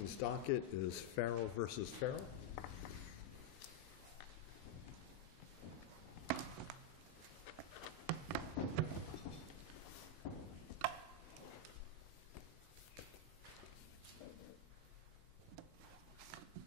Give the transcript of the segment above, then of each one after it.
morning's docket is Farrell versus Farrell.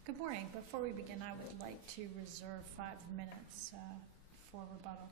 Good morning. Before we begin, I would like to reserve 5 minutes for rebuttal.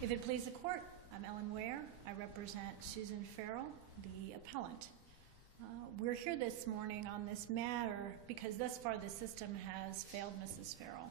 If it please the court, I'm Ellen Ware. I represent Susan Farrell, the appellant. We're here this morning on this matter because thus far the system has failed Mrs. Farrell.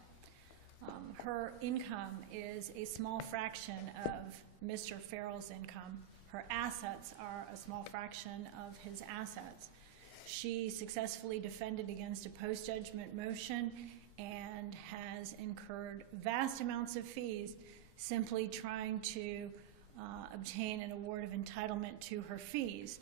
Her income is a small fraction of Mr. Farrell's income. Her assets are a small fraction of his assets. She successfully defended against a post-judgment motion and has incurred vast amounts of fees simply trying to obtain an award of entitlement to her fees.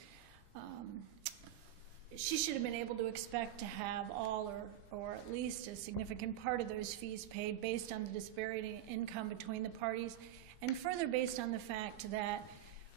She should have been able to expect to have all or at least a significant part of those fees paid based on the disparity in income between the parties, and further based on the fact that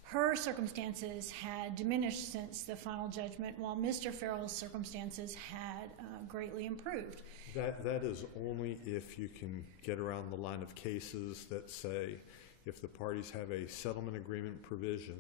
her circumstances had diminished since the final judgment, while Mr. Farrell's circumstances had greatly improved. That is only if you can get around the line of cases that say if the parties have a settlement agreement provision,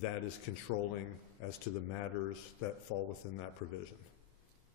that is controlling as to the matters that fall within that provision.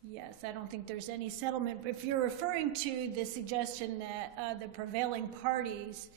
Yes, I don't think there's any settlement. If you're referring to the suggestion that the prevailing parties'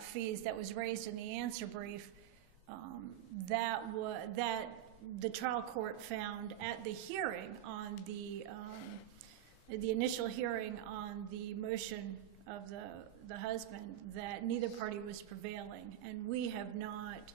fees that was raised in the answer brief, that the trial court found at the hearing on the initial hearing on the motion of the husband, that neither party was prevailing, and we have not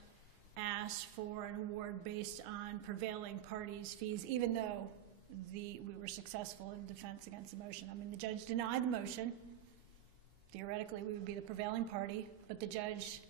asked for an award based on prevailing parties' fees, even though we were successful in defense against the motion. I mean, the judge denied the motion. Theoretically, we would be the prevailing party, but the judge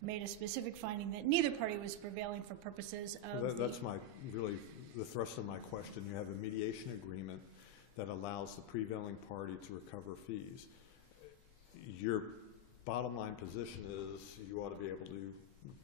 made a specific finding that neither party was prevailing for purposes of That's really the thrust of my question. You have a mediation agreement that allows the prevailing party to recover fees. Your bottom line position is you ought to be able to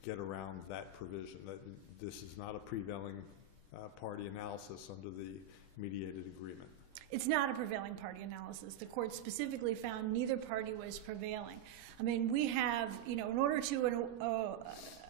get around that provision, that this is not a prevailing party analysis under the mediated agreement. It's not a prevailing party analysis. The court specifically found neither party was prevailing. I mean, we have, in order to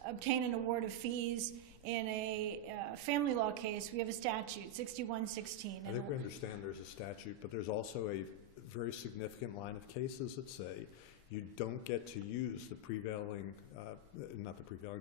obtain an award of fees in a family law case, we have a statute, 6116. I think we understand there's a statute, but there's also a very significant line of cases that say you don't get to use the prevailing,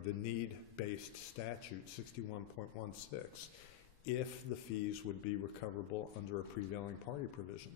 the need-based statute, 61.16, if the fees would be recoverable under a prevailing party provision.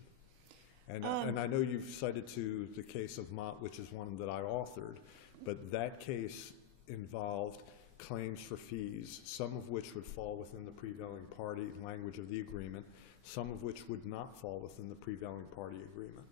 And I know you've cited to the case of Mott, which is one that I authored, but that case involved claims for fees, some of which would fall within the prevailing party language of the agreement, some of which would not fall within the prevailing party agreement.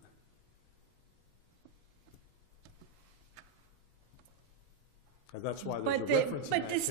And that's why there's a reference in that case.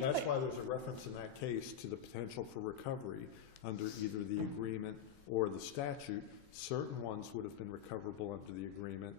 That's why there's a reference in that case to the potential for recovery under either the agreement or the statute. Certain ones would have been recoverable under the agreement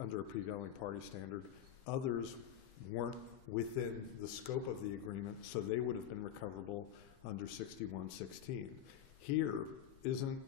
under a prevailing party standard. Others weren't within the scope of the agreement, so they would have been recoverable under 6116. Here, isn't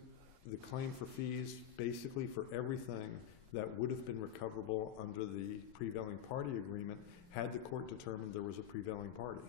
the claim for fees basically for everything that would have been recoverable under the prevailing party agreement had the court determined there was a prevailing party?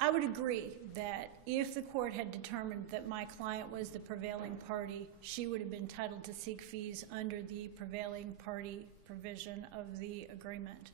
I would agree that if the court had determined that my client was the prevailing party, she would have been entitled to seek fees under the prevailing party provision of the agreement.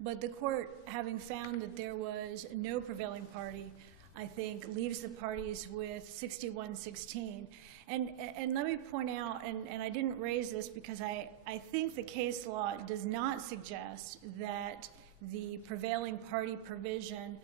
But the court, having found that there was no prevailing party, I think leaves the parties with 6116. And let me point out, and I didn't raise this because I think the case law does not suggest that the prevailing party provision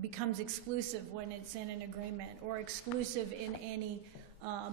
becomes exclusive when it's in an agreement, or exclusive in any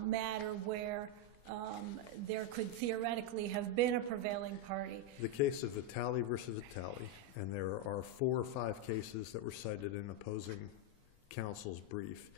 matter where there could theoretically have been a prevailing party. The case of Appellate versus Appellate, and there are 4 or 5 cases that were cited in opposing counsel's brief,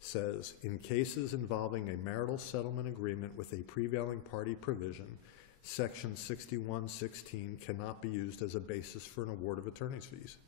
says, in cases involving a marital settlement agreement with a prevailing party provision, Section 6116 cannot be used as a basis for an award of attorney's fees.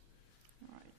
All right.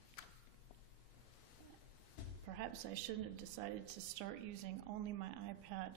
Perhaps I shouldn't have decided to start using only my iPad.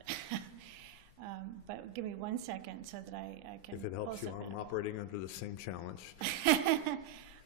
But give me 1 second so that I can. If it helps you, I'm operating under the same challenge.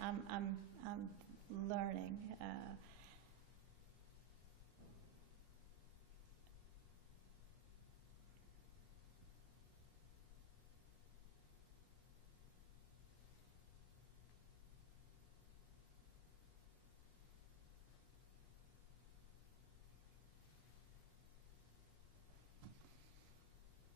I'm learning.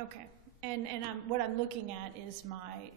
Okay, and what I'm looking at is my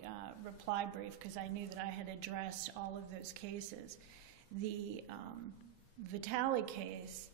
reply brief, because I knew that I had addressed all of those cases. The Vitale case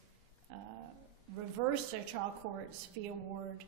reversed a trial court's fee award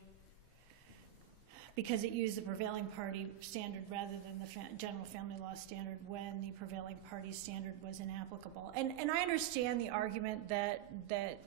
because it used the prevailing party standard rather than the general family law standard when the prevailing party standard was inapplicable. And I understand the argument that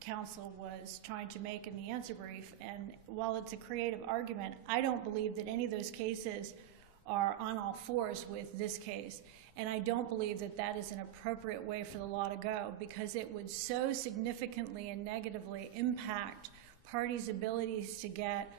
counsel was trying to make in the answer brief, and while it's a creative argument, I don't believe that any of those cases are on all fours with this case, and I don't believe that that is an appropriate way for the law to go, because it would so significantly and negatively impact parties' abilities to get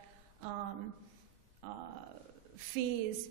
fees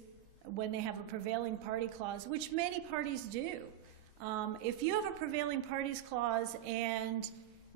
when they have a prevailing party clause, which many parties do. If you have a prevailing parties clause and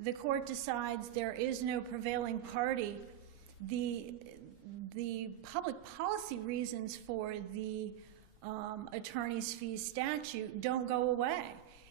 the court decides there is no prevailing party, the public policy reasons for the attorney's fees statute don't go away.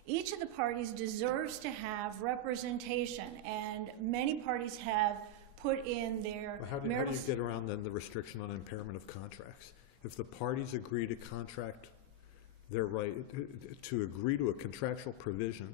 Each of the parties deserves to have representation, and many parties have put in their how do you get around then the restriction on impairment of contracts? If the parties agree to contract their right, to agree to a contractual provision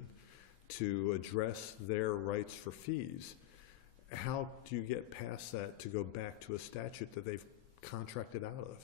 to address their rights for fees, how do you get past that to go back to a statute that they've contracted out of?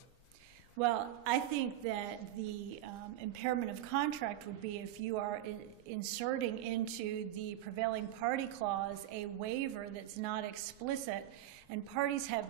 Well, I think that the impairment of contract would be if you are inserting into the prevailing party clause a waiver that's not explicit. And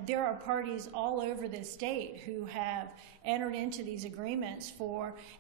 there are parties all over the state who have entered into these agreements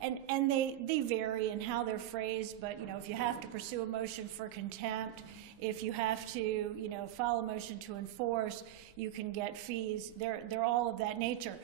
and they vary in how they're phrased, but if you have to pursue a motion for contempt, if you have to file a motion to enforce, you can get fees. They're all of that nature.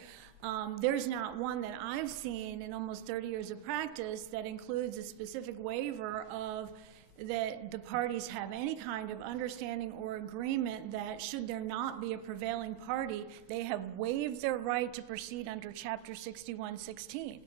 There's not one that I've seen in almost 30 years of practice that includes a specific waiver of that the parties have any kind of understanding or agreement that should there not be a prevailing party, they have waived their right to proceed under Chapter 6116.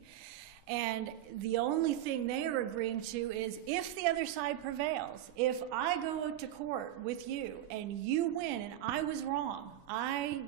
And the only thing they are agreeing to is if the other side prevails, if I go to court with you and you win and I was wrong, I,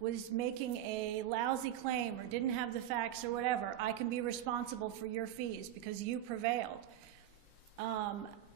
was making a lousy claim or didn't have the facts or whatever, I can be responsible for your fees because you prevailed.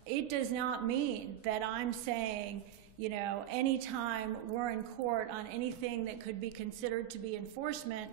It does not mean that I'm saying, anytime we're in court on anything that could be considered to be enforcement,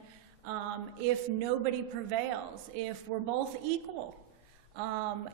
if nobody prevails, if we're both equal,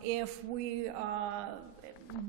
if we,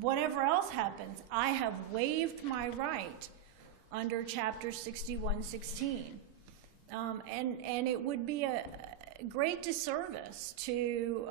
whatever else happens, I have waived my right under Chapter 6116. And it would be a great disservice to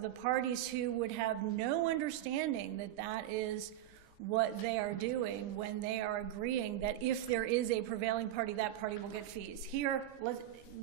the parties who would have no understanding that that is what they are doing when they are agreeing that if there is a prevailing party, that party will get fees. Here,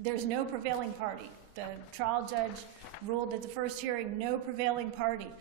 there's no prevailing party. The trial judge ruled at the first hearing, no prevailing party.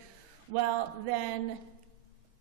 Well, then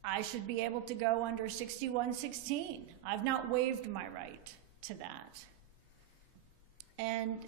I should be able to go under 6116. I've not waived my right to that. And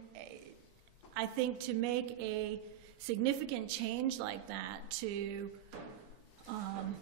I think to make a significant change like that to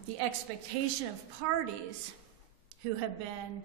the expectation of parties who have been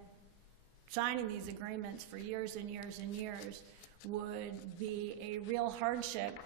signing these agreements for years and years and years would be a real hardship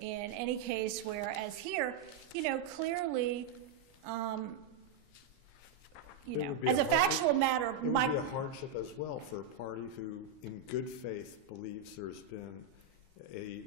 in any case where, as here, clearly, as a factual matter, it would be a hardship as well for a party who, in good faith, believes there's been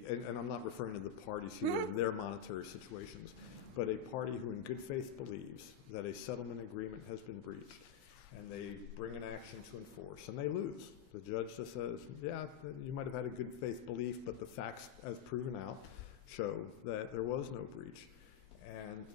and I'm not referring to the parties here in their monetary situations, but a party who in good faith believes that a settlement agreement has been breached and they bring an action to enforce, and they lose. The judge just says, yeah, you might have had a good faith belief, but the facts, as proven out, show that there was no breach. And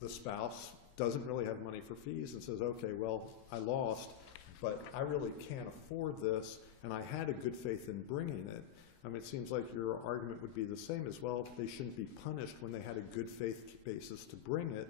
the spouse doesn't really have money for fees and says, okay, well, I lost, but I really can't afford this, and I had a good faith in bringing it. I mean, it seems like your argument would be the same as well. They shouldn't be punished when they had a good faith basis to bring it,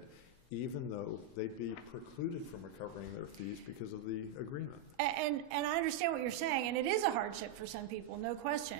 even though they'd be precluded from recovering their fees because of the agreement. And I understand what you're saying, and it is a hardship for some people, no question.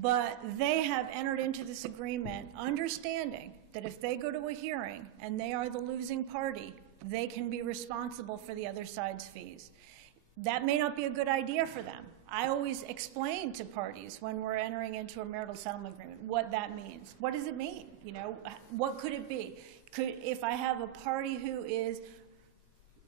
But they have entered into this agreement understanding that if they go to a hearing and they are the losing party, they can be responsible for the other side's fees. That may not be a good idea for them. I always explain to parties when we're entering into a marital settlement agreement what that means. What does it mean? You know, what could it be? If I have a party who is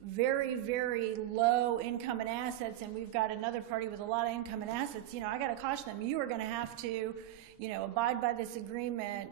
very, very low income and assets, and we've got another party with a lot of income and assets, you know, I got to caution them. You are going to have to, you know, abide by this agreement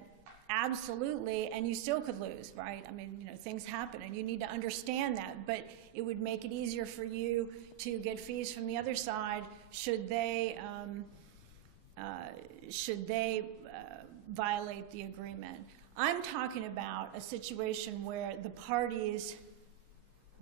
absolutely, and you still could lose, right? I mean, you know, things happen, and you need to understand that. But it would make it easier for you to get fees from the other side should they violate the agreement. I'm talking about a situation where the parties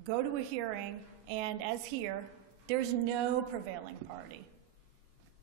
go to a hearing, and as here, there's no prevailing party.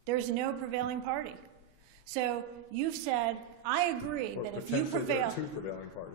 There's no prevailing party. So you've said, I agree that if you prevail... There are two prevailing parties.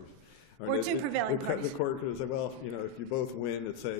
Or two prevailing parties. The court could have said, well, you know, if you both win, it's a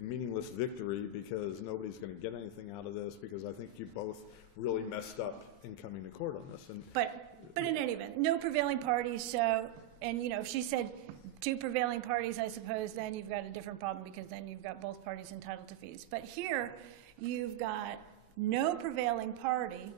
meaningless victory because nobody's going to get anything out of this because I think you both really messed up in coming to court on this. And but in any event, no prevailing parties. So, and you know, if she said two prevailing parties, I suppose then you've got a different problem because then you've got both parties entitled to fees. But here, you've got no prevailing party,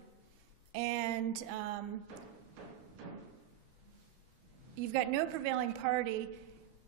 and you've got no prevailing party,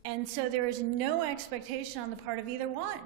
and so there is no expectation on the part of either one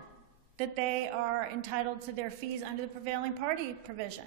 that they are entitled to their fees under the prevailing party provision.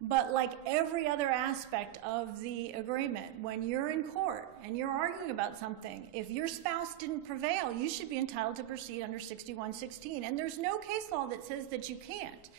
But like every other aspect of the agreement, when you're in court and you're arguing about something, if your spouse didn't prevail, you should be entitled to proceed under 6116. And there's no case law that says that you can't.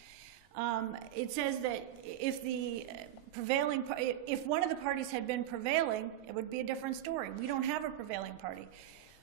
It says that if the if one of the parties had been prevailing, it would be a different story. We don't have a prevailing party.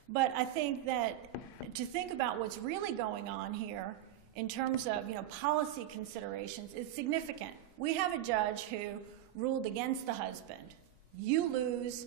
But I think that to think about what's really going on here in terms of, you know, policy considerations is significant. We have a judge who ruled against the husband. You lose,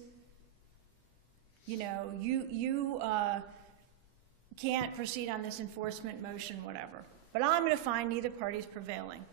you know, you can't proceed on this enforcement motion, whatever. But I'm going to find neither party's prevailing.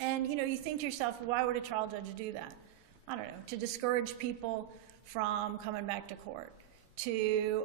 And, you know, you think to yourself, why would a trial judge do that? I don't know, to discourage people from coming back to court, to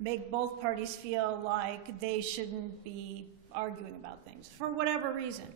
make both parties feel like they shouldn't be arguing about things for whatever reason.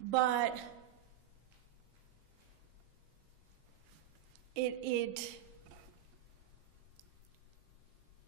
But it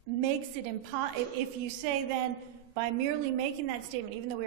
makes it impossible. If you say then, by merely making that statement, even though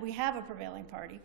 we have a prevailing party,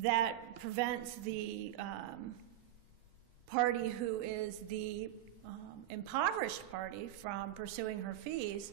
that prevents the party who is the impoverished party from pursuing her fees,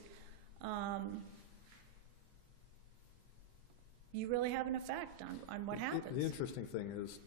you really have an effect on what happens. The interesting thing is,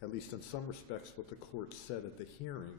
at least in some respects, what the court said at the hearing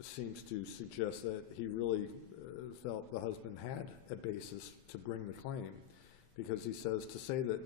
seems to suggest that he really felt the husband had a basis to bring the claim, because he says to say that,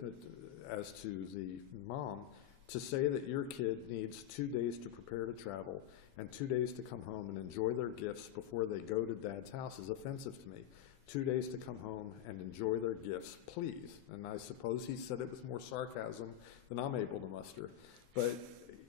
as to the mom, to say that your kid needs 2 days to prepare to travel and 2 days to come home and enjoy their gifts before they go to dad's house is offensive to me. 2 days to come home and enjoy their gifts, please. And I suppose he said it with more sarcasm than I'm able to muster. But,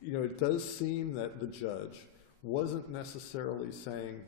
you know, it does seem that the judge wasn't necessarily saying,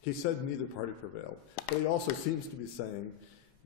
he said neither party prevailed, but he also seems to be saying,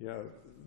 you know,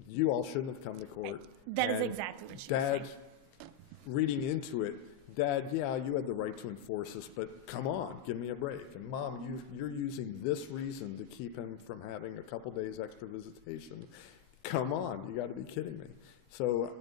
you all shouldn't have come to court. That is exactly what she was saying. Dad, reading into it, Dad, yeah, you had the right to enforce this, but come on, give me a break. And Mom, you're using this reason to keep him from having a couple days extra visitation. Come on, you got to be kidding me. So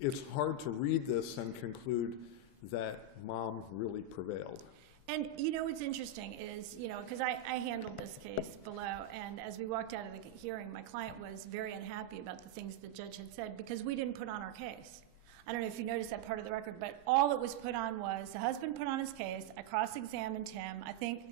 it's hard to read this and conclude that Mom really prevailed. And what's interesting is, because I handled this case below, and as we walked out of the hearing, my client was very unhappy about the things the judge had said because we didn't put on our case. I don't know if you noticed that part of the record, but all that was put on was the husband put on his case, I cross-examined him, I think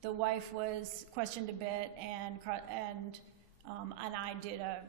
the wife was questioned a bit, and I did a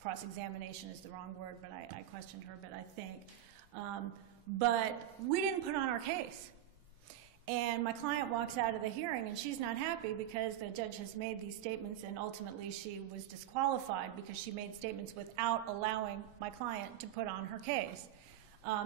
cross-examination is the wrong word, but I questioned her, but I think. But we didn't put on our case. And my client walks out of the hearing, and she's not happy because the judge has made these statements, and ultimately she was disqualified because she made statements without allowing my client to put on her case.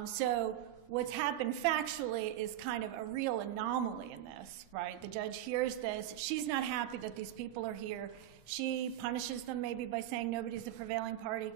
So what's happened factually is kind of a real anomaly in this, right? The judge hears this. She's not happy that these people are here. She punishes them maybe by saying nobody's the prevailing party.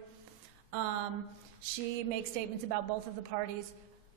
She makes statements about both of the parties.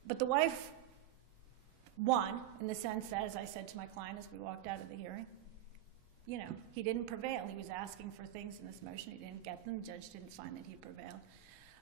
But the wife won, in the sense that, as I said to my client as we walked out of the hearing, he didn't prevail. He was asking for things in this motion. He didn't get them. The judge didn't find that he prevailed.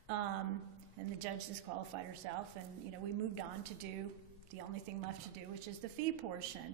And the judge disqualified herself, and we moved on to do the only thing left to do, which is the fee portion.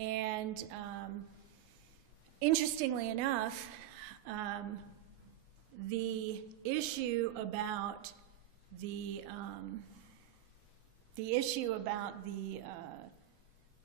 And interestingly enough, the issue about the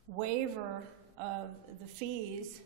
waiver of the fees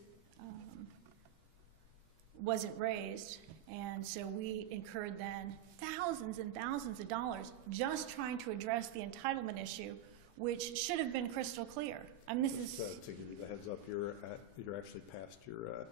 wasn't raised, and so we incurred then thousands and thousands of dollars just trying to address the entitlement issue, which should have been crystal clear. I mean, this is to give you the heads up, you're actually past your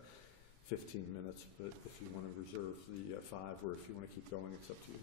15 minutes, but if you want to reserve the 5, or if you want to keep going, it's up to you.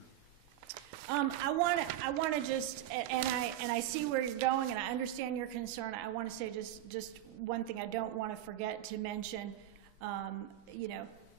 I want to just, and I see where you're going, and I understand your concern. I want to say just one thing I don't want to forget to mention.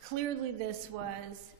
Clearly this was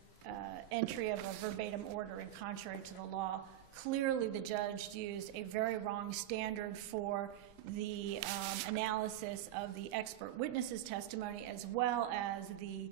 entry of a verbatim order and contrary to the law. Clearly the judge used a very wrong standard for the analysis of the expert witness's testimony, as well as the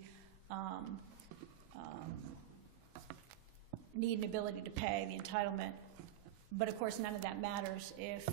need and ability to pay, the entitlement. But of course none of that matters if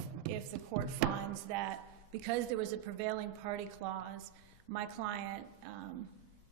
the court finds that because there was a prevailing party clause, my client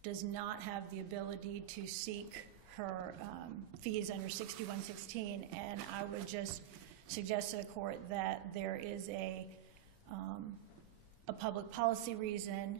does not have the ability to seek her fees under 6116, and I would just suggest to the court that there is a public policy reason,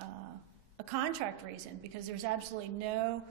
a contract reason, because there's absolutely no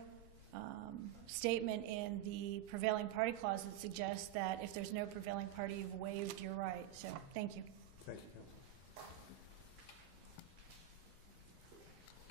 statement in the prevailing party clause that suggests that if there's no prevailing party, you've waived your right. So thank you. Thank you,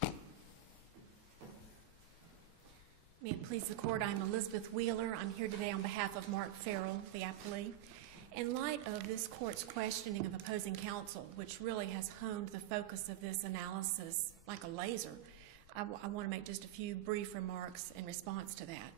counsel. May it please the court, I'm Elizabeth Wheeler. I'm here today on behalf of Mark Farrell, the appellee. In light of this court's questioning of opposing counsel, which really has honed the focus of this analysis like a laser, I want to make just a few brief remarks in response to that.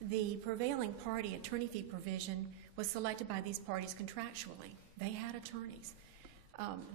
The prevailing party attorney fee provision was selected by these parties contractually. They had attorneys.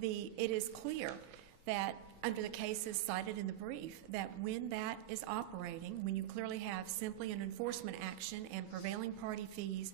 It is clear that under the cases cited in the brief that when that is operating, when you clearly have simply an enforcement action and prevailing party fees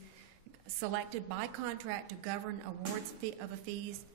selected by contract to govern awards of fees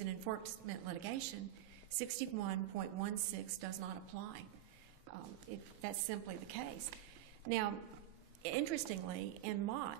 in enforcement litigation, 61.16 does not apply. That's simply the case. Now, interestingly, in Mott,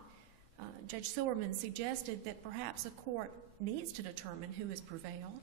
Judge Silverman suggested that perhaps a court needs to determine who has prevailed.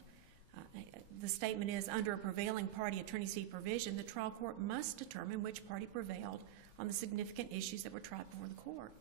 The statement is, under a prevailing party attorney's fee provision, the trial court must determine which party prevailed on the significant issues that were tried before the court.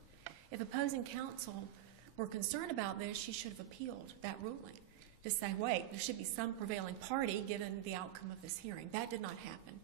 If opposing counsel were concerned about this, she should have appealed that ruling to say, wait, there should be some prevailing party given the outcome of this hearing. That did not happen.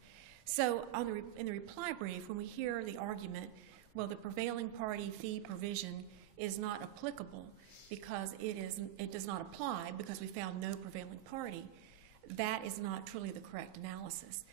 So in the reply brief, when we hear the argument, well, the prevailing party fee provision is not applicable because it does not apply because we found no prevailing party, that is not truly the correct analysis.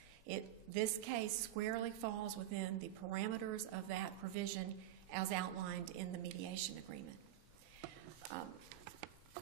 This case squarely falls within the parameters of that provision as outlined in the mediation agreement.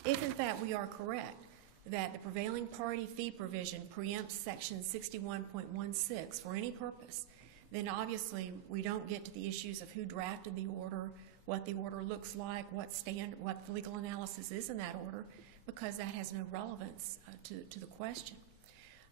If in fact we are correct that the prevailing party fee provision preempts section 61.16 for any purpose, then obviously we don't get to the issues of who drafted the order, what the order looks like, what the legal analysis is in that order, because that has no relevance to the question.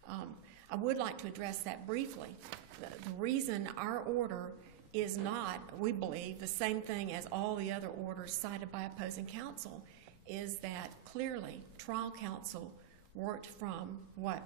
I would like to address that briefly. The reason our order is not, we believe, the same thing as all the other orders cited by opposing counsel is that clearly trial counsel worked from what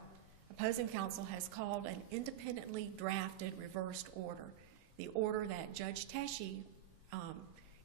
opposing counsel has called an independently drafted reversed order, the order that Judge Teshi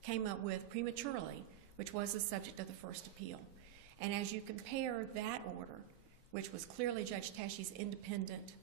came up with prematurely, which was the subject of the first appeal. And as you compare that order, which was clearly Judge Teshi's independent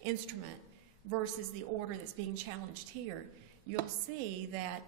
instrument, versus the order that's being challenged here, you'll see that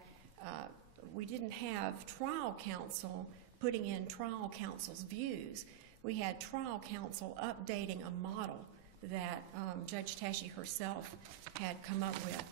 we didn't have trial counsel putting in trial counsel's views. We had trial counsel updating a model that Judge Teshi herself had come up with.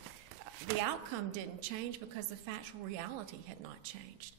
The outcome didn't change because the factual reality had not changed.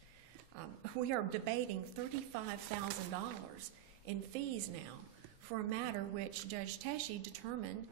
We are debating $35,000 in fees now for a matter which Judge Teshi determined,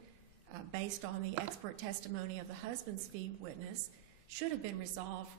based on the expert testimony of the husband's fee witness, should have been resolved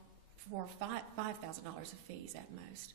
for $5,000 of fees at most.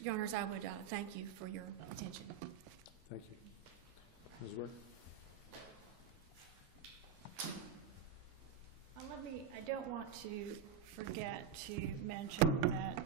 Your Honors, I would thank you for your attention. Thank you. Ms. Ware? I don't want to forget to mention that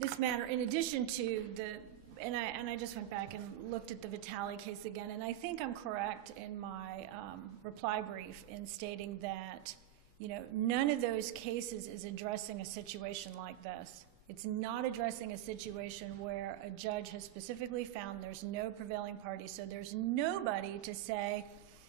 this matter, in addition to and I just went back and looked at the Vitale case again, and I think I'm correct in my reply brief in stating that, none of those cases is addressing a situation like this. It's not addressing a situation where a judge has specifically found there's no prevailing party, so there's nobody to say,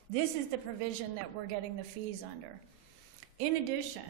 this is the provision that we're getting the fees under. In addition,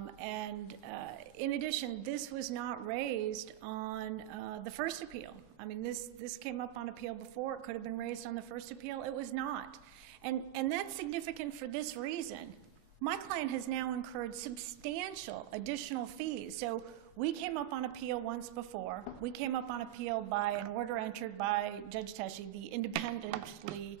this was not raised on the first appeal. I mean, this came up on appeal before. It could have been raised on the first appeal. It was not. And that's significant for this reason. My client has now incurred substantial additional fees. So we came up on appeal once before. We came up on appeal by an order entered by Judge Teshi, the independently,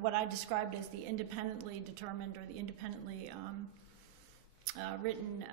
what I described as the independently determined or the independently written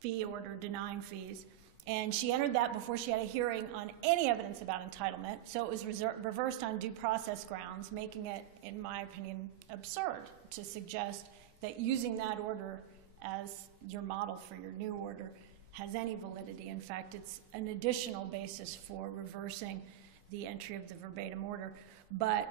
fee order denying fees. And she entered that before she had a hearing on any evidence about entitlement. So it was reversed on due process grounds, making it, in my opinion, absurd to suggest that using that order as your model for your new order has any validity. In fact, it's an additional basis for reversing the entry of the verbatim order. But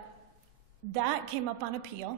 that came up on appeal,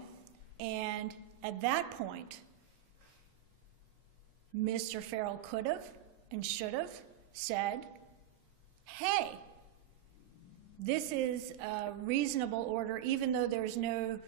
and at that point, Mr. Farrell could have and should have said, hey, this is a reasonable order, even though there's no,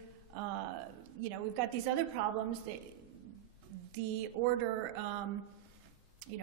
we've got these other problems. The order,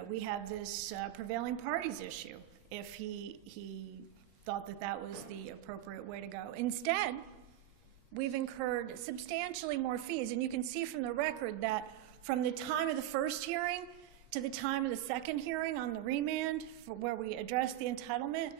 we have this prevailing parties issue, if he thought that was the appropriate way to go. Instead, we've incurred substantially more fees, and you can see from the record that from the time of the first hearing to the time of the second hearing on the remand, where we addressed the entitlement,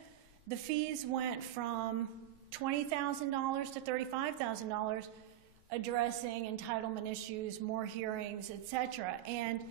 the fees went from $20,000 to $35,000, addressing entitlement issues, more hearings, etc. And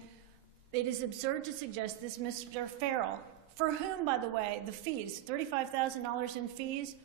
it is absurd to suggest this Mr. Farrell, for whom, by the way, the fees, $35,000 in fees,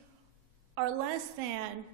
are less than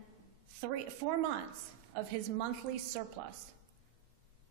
4 months of his monthly surplus.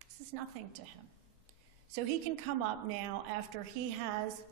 This is nothing to him. So he can come up now after he has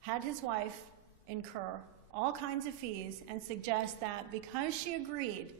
had his wife incur all kinds of fees and suggest that because she agreed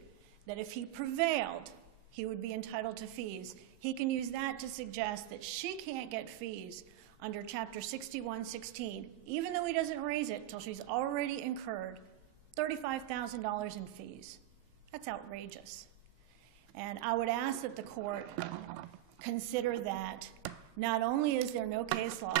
that if he prevailed, he would be entitled to fees, he can use that to suggest that she can't get fees under Chapter 6116, even though he doesn't raise it till she's already incurred $35,000 in fees. That's outrageous. And I would ask that the court consider that not only is there no case law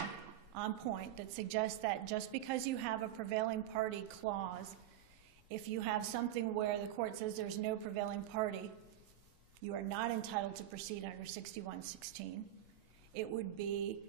on point that suggests that just because you have a prevailing party clause, if you have something where the court says there's no prevailing party, you are not entitled to proceed under 6116. It would be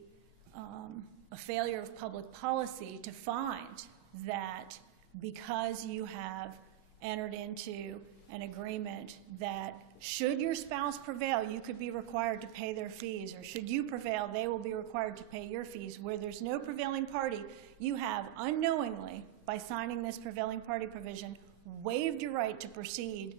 a failure of public policy to find that because you have entered into an agreement that should your spouse prevail, you could be required to pay their fees, or should you prevail, they will be required to pay your fees. Where there's no prevailing party, you have unknowingly, by signing this prevailing party provision, waived your right to proceed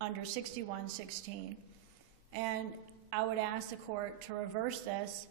under 6116. And I would ask the court to reverse this,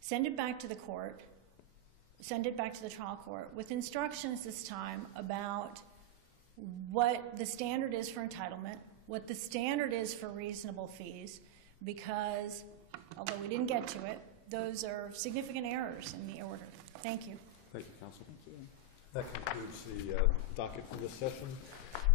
send it back to the court, send it back to the trial court with instructions this time about what the standard is for entitlement, what the standard is for reasonable fees, because although we didn't get to it, those are significant errors in the order. Thank you. Thank you, counsel. That concludes the docket for this session.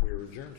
We are adjourned.